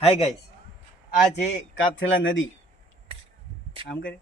Hi guys, આ છે કાપથેલા નદી. આમ કરે,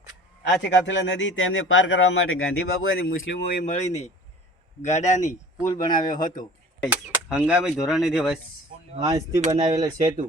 આ છે કાપથેલા નદી. તેમને પાર કરવા માટે ગાંધી બાપુ અને મુસ્લિમોએ મળીને ગાડાની પુલ બનાવ્યો હતો. હંગામી ધોરણેથી વાંસથી બનાવેલો સેતુ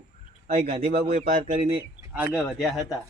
અહીં ગાંધી બાપુએ પાર કરીને આગળ વધ્યા હતા.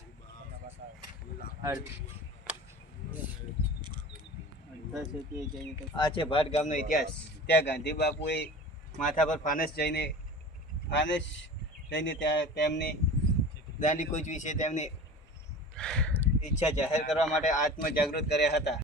આ છે ભાટ ગામનો ઇતિહાસ. ત્યાં ગાંધી બાપુએ માથા પર ફાનસ જઈને ત્યાં તેમની દાંડી કૂચ વિશે તેમની ઈચ્છા જાહેર કરવા માટે આત્મ જાગૃત કર્યા હતા.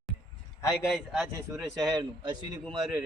હાય ગાઈઝ, આ છે સુરત શહેરનું અશ્વિની કુમારે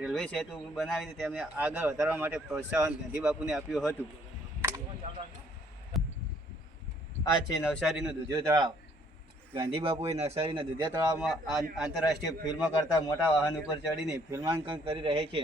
રેલવે સેતુ બનાવીને તેમને આગળ વધારવા માટે પ્રોત્સાહન ગાંધી બાપુને આપ્યું હતું. આ છે નવસારીનું દુધિયા તળાવ. ગાંધી બાપુએ નવસારીના દુધિયા તળાવમાં આંતરરાષ્ટ્રીય ફિલ્મો કરતા મોટા વાહન ઉપર ચડીને ફિલ્માંકન કરી રહે છે.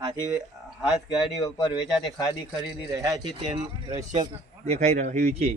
આથી હાથ ગાડી ઉપર વેચાતે ખાદી ખરીદી રહ્યા છે તેનું દ્રશ્ય દેખાઈ રહ્યું છે.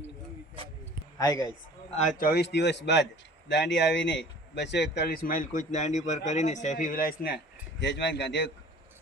હાય ગાઈસ, આ 24 દિવસ બાદ દાંડી આવીને 241 માઇલ કૂચ દાંડી પર કરીને સૈફી વિલાસના યજમાન ગાંધી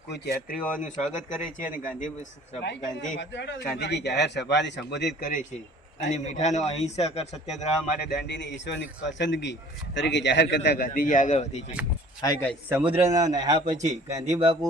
કૂચ યાત્રીઓનું સ્વાગત કરે છે અને ગાંધીજી જાહેર સભાને સંબોધિત કરે છે અને મીઠાનો અહિંસક સત્યાગ્રહ માટે દાંડીની ઈશ્વરની પસંદગી તરીકે જાહેર કરતા ગાંધીજી આગળ વધી છે. હાય ગાઈસ, સમુદ્રના નહા પછી ગાંધી બાપુ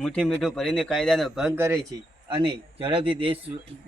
મુઠ્ઠી મીઠું ભરીને કાયદાનો ભંગ કરે છે અને ઝડપથી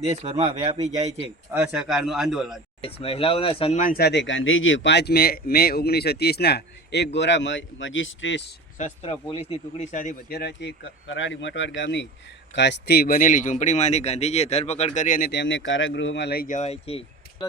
દેશભરમાં વ્યાપી જાય છે અસહકારનું આંદોલન. મહિલાઓના સન્માન સાથે ગાંધીજી 5 મે 1930ના એક ગોરા મજિસ્ટ્રેટ શસ્ત્ર પોલીસની ટુકડી સાથે મધ્યરાત્રિ કરાડી મટવાડ ગામની ઘાસથી બનેલી ઝૂંપડીમાંથી ગાંધીજીએ ધરપકડ કરી અને તેમને કારાગૃહમાં લઈ જવાય છે.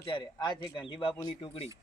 ત્યારે આ છે ગાંધી બાપુની ટુકડી.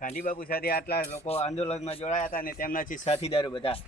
ગાંધી બાપુ સાથે આટલા લોકો આંદોલનમાં જોડાયા હતા અને તેમના છે સાથીદારો બધા.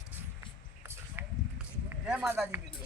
જય માતાજી મિત્રો.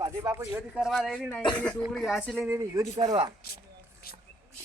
ગાંધી બાપુ યુદ્ધ કરવા રહી ને એની ટુકડી હાસી લઈને યુદ્ધ કરવા.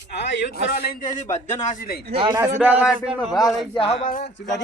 હા, યુદ્ધ કરવા લઈને જાય છે બધાને હાસી લઈને. ગાંધી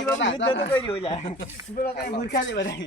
બાપુ યુદ્ધ નતો કર્યું યાર. મૂર્ખા છે બધા.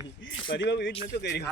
ગાંધી બાપુ યુદ્ધ નતો કર્યું.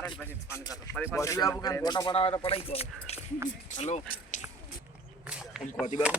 ગાંધી બાપુ કાન ફોટો બનાવે તો પડાઈ ગયો. હેલો, ગાંધી બાપુ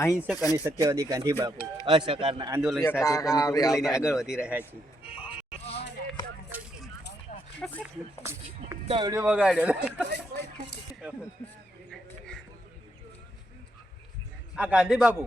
અહિંસક અને સત્યવાદી ગાંધી બાપુ અસહકારના આંદોલન સાથે તેમની ટુકડી લઈને આગળ વધી રહ્યા છે. આ ગાંધી બાપુ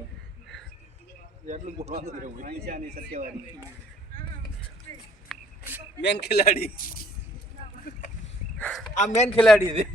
અહિંસા અને સત્યવાદી મેન ખેલાડી. આ મેન ખેલાડી છે.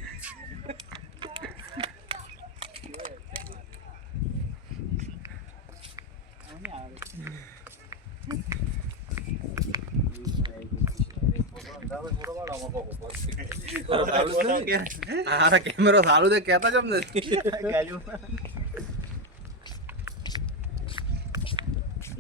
કેમેરો સારું છે કેતા કેમ નથી?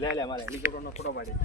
લે મારે હેલિકોપ્ટર નો ફોટો પાડી.